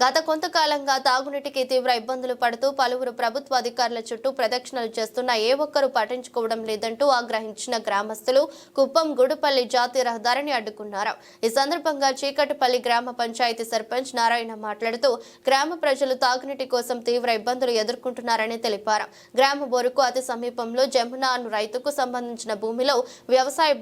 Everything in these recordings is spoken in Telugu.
గత కొంతకాలంగా తాగునీటికి తీవ్ర ఇబ్బందులు పడుతూ పలువురు ప్రభుత్వ అధికారుల చుట్టూ ప్రదక్షిణలు చేస్తున్న ఏ ఒక్కరూ పట్టించుకోవడం లేదంటూ ఆగ్రహించిన గ్రామస్తులు కుప్పం గుడుపల్లి జాతీయ రహదారిని అడ్డుకున్నారు. ఈ సందర్భంగా చీకటిపల్లి గ్రామ పంచాయతీ సర్పంచ్ నారాయణ మాట్లాడుతూ గ్రామ ప్రజలు తాగునీటి కోసం తీవ్ర ఇబ్బందులు ఎదుర్కొంటున్నారని తెలిపారు. గ్రామ బోరుకు అతి సమీపంలో జమునా అను రైతుకు సంబంధించిన భూమిలో వ్యవసాయ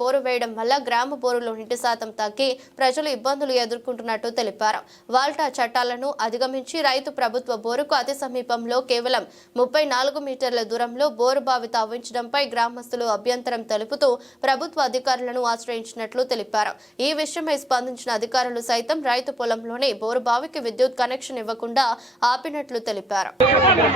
బోరు వేయడం వల్ల గ్రామ బోరులో నీటి శాతం తగ్గి ప్రజలు ఇబ్బందులు ఎదుర్కొంటున్నట్టు తెలిపారు. వాల్టా చట్టాలను అధిగమించి రైతు ప్రభుత్వ బోరుకు అతి సమీపంలో కేవలం 34 మీటర్ల దూరంలో బోరు బావి తవ్వించడంపై గ్రామస్తులు అభ్యంతరం తెలుపుతూ ప్రభుత్వ అధికారులను ఆశ్రయించినట్లు తెలిపారు. ఈ విషయమై స్పందించిన అధికారులు సైతం రైతు పొలంలోనే బోరు బావికి విద్యుత్ కనెక్షన్ ఇవ్వకుండా ఆపినట్లు తెలిపారు.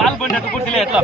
పాల్పడినట్టు గుర్తులే ఎట్లా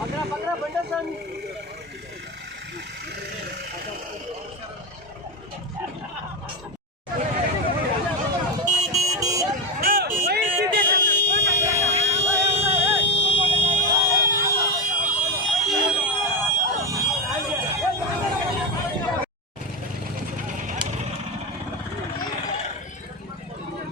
पकड़ा बंडल सन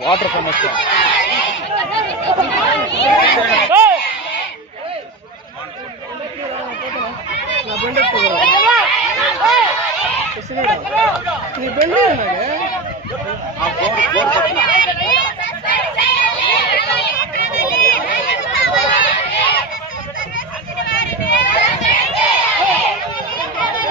वाटर समस्या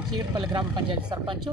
నేను చీకటిపల్లి గ్రామ పంచాయతీ సర్పంచ్.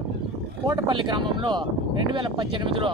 కోటపల్లి గ్రామంలో 2018లో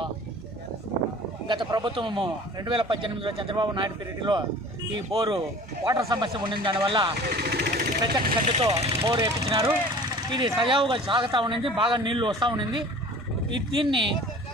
గత ప్రభుత్వము 2018లో చంద్రబాబు నాయుడు పీరియడ్లో ఈ బోరు వాటర్ సమస్య ఉండింది. దానివల్ల ప్రత్యేక శ్రద్ధతో బోరు వేయించినారు. ఇది సజావుగా సాగుతూ ఉండింది, బాగా నీళ్లు వస్తూ ఉండింది. దీన్ని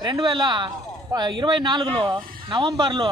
2024లో నవంబర్లో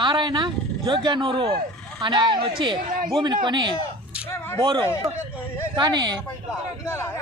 నారాయణ జోగ్యానూరు అనే ఆయన వచ్చి భూమిని కొని బోరు. కానీ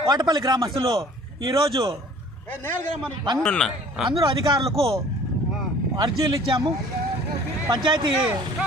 కోటపల్లి గ్రామస్తులు ఈరోజు అందరూ అధికారులకు అర్జీలు ఇచ్చాము. పంచాయతీ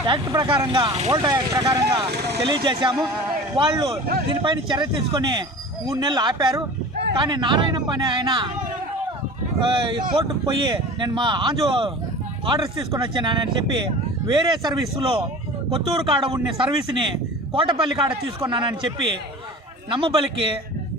యాక్ట్ ప్రకారంగా, ఓల్డ్ యాక్ట్ ప్రకారంగా తెలియజేశాము. వాళ్ళు దీనిపైన చర్య తీసుకొని 3 నెలలు ఆపారు. కానీ నారాయణప్ప అనే ఆయన కోర్టుకు పోయి నేను మా ఆంజో ఆర్డర్స్ తీసుకొని వచ్చానని చెప్పి వేరే సర్వీసులో కొత్తూరు కాడ ఉన్న సర్వీస్ని కోటపల్లి కాడ తీసుకున్నానని చెప్పి నమ్మబలికి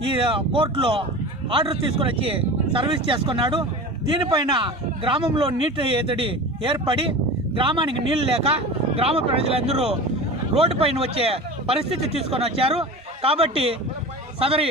ఈ కోర్టులో ఆర్డర్ తీసుకొని వచ్చి సర్వీస్ చేసుకున్నాడు. దీనిపైన గ్రామంలో నీటి ఎద్దడి ఏర్పడి గ్రామానికి నీళ్ళు లేక గ్రామ ప్రజలందరూ రోడ్డు పైన వచ్చే పరిస్థితి తీసుకొని వచ్చారు. కాబట్టి సదరి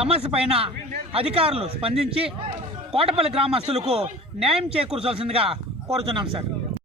సమస్య పైన అధికారులు స్పందించి కోటపల్లి గ్రామస్తులకు న్యాయం చేకూర్చాల్సిందిగా కోరుతున్నాం సార్.